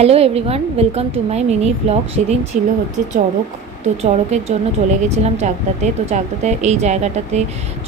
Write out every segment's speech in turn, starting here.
Hello everyone, welcome to my mini blog. সেদিন ছিল হচ্ছে চড়ক। তো চড়কের জন্য চলে গেছিলাম চাকদাতে। তো চাকদাতে এই জায়গাটাতে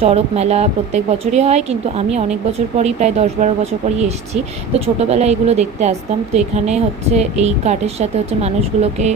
চড়ক মেলা প্রত্যেক বছরই হয়, কিন্তু আমি অনেক বছর পরই, প্রায় 10-12 বছর পরই এসেছি। তো ছোটোবেলায় এগুলো দেখতে আসতাম। তো এখানে হচ্ছে এই কাঠের সাথে হচ্ছে মানুষগুলোকে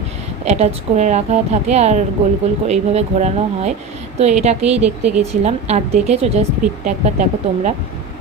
অ্যাটাচ করে রাখা থাকে আর গোল গোল করে এইভাবে ঘোরানো হয়। তো এটাকেই দেখতে গেছিলাম। আর দেখেছো জাস্ট ভিড়টা একবার দেখো তোমরা।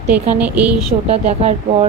তো এখানে এই শোটা দেখার পর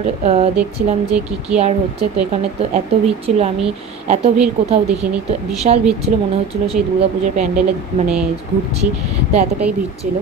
দেখছিলাম যে কী আর হচ্ছে। তো এখানে তো এত ভিড় ছিল, আমি এত ভিড় কোথাও দেখিনি। তো বিশাল ভিড় ছিল, মনে হচ্ছিলো সেই দুর্গাপুজোর প্যান্ডেলে মানে ঘুরছি। তো এতটাই ভিড় ছিল।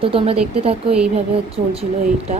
তো তোমরা দেখতে থাকো, এইভাবে চলছিল এইটা।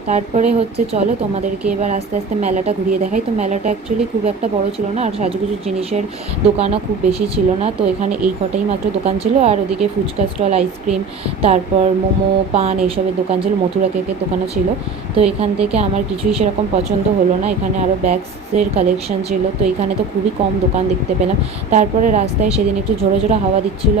তারপরে হচ্ছে চলো তোমাদেরকে এবার আস্তে আস্তে মেলাটা ঘুরিয়ে দেখাই। তো মেলাটা অ্যাকচুয়ালি খুব একটা বড় ছিল না, আর সাজুগুজুর জিনিসের দোকানও খুব বেশি ছিল না। তো এখানে এই কটাই মাত্র দোকান ছিল, আর ওদিকে ফুচকা স্টল, আইসক্রিম, তারপর মোমো, পান এইসবের দোকান ছিল, মথুরা কেকের দোকানও ছিল। তো এখান থেকে আমার কিছুই সেরকম পছন্দ হলো না। এখানে আরও ব্যাগসের কালেকশন ছিল। তো এখানে তো খুবই কম দোকান দেখতে পেলাম। তারপরে রাস্তায় সেদিন একটু ঝোড়ো ঝোড়ো হাওয়া দিচ্ছিলো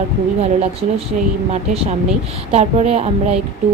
আর খুবই ভালো লাগছিলো সেই মাঠের সামনেই। তারপরে আমরা একটু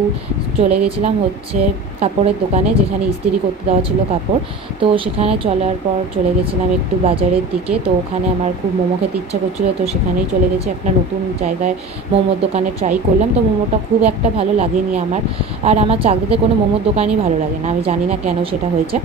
চলে গেছিলাম হচ্ছে কাপড়ের দোকানে, যেখানে ইস্ত্রি করতে দেওয়া ছিল কাপড়। তো সেখানে চলার পর চলে গেছিলাম একটু বাজারের দিকে। তো ওখানে আমার খুব মোমো খেতে ইচ্ছা করছিলো, তো সেখানেই চলে গেছি। একটা নতুন জায়গায় মোমোর দোকানে ট্রাই করলাম। তো মোমোটা খুব একটা ভালো লাগেনি আমার। আর আমার চাকদাতে কোনো মোমোর দোকানই ভালো লাগে না, আমি জানি না কেন সেটা হয়েছে।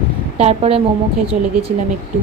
তারপরে মোমো খেয়ে চলে গেছিলাম একটু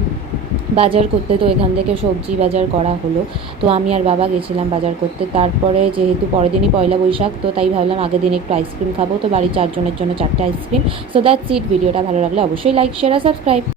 বাজার করতে। তো এখান থেকে সবজি বাজার করা হলো। তো আমি আর বাবা গেছিলাম বাজার করতে। তারপরে যেহেতু পরের দিনই পয়লা বৈশাখ, তো তাই ভাবলাম আগের দিন একটু আইসক্রিম খাবো। তো বাড়ির 4 জনের জন্য 4টে আইসক্রিম। So that's it. ভিডিওটা ভালো লাগলে অবশ্যই লাইক, শেয়ার আর সাবস্ক্রাইব।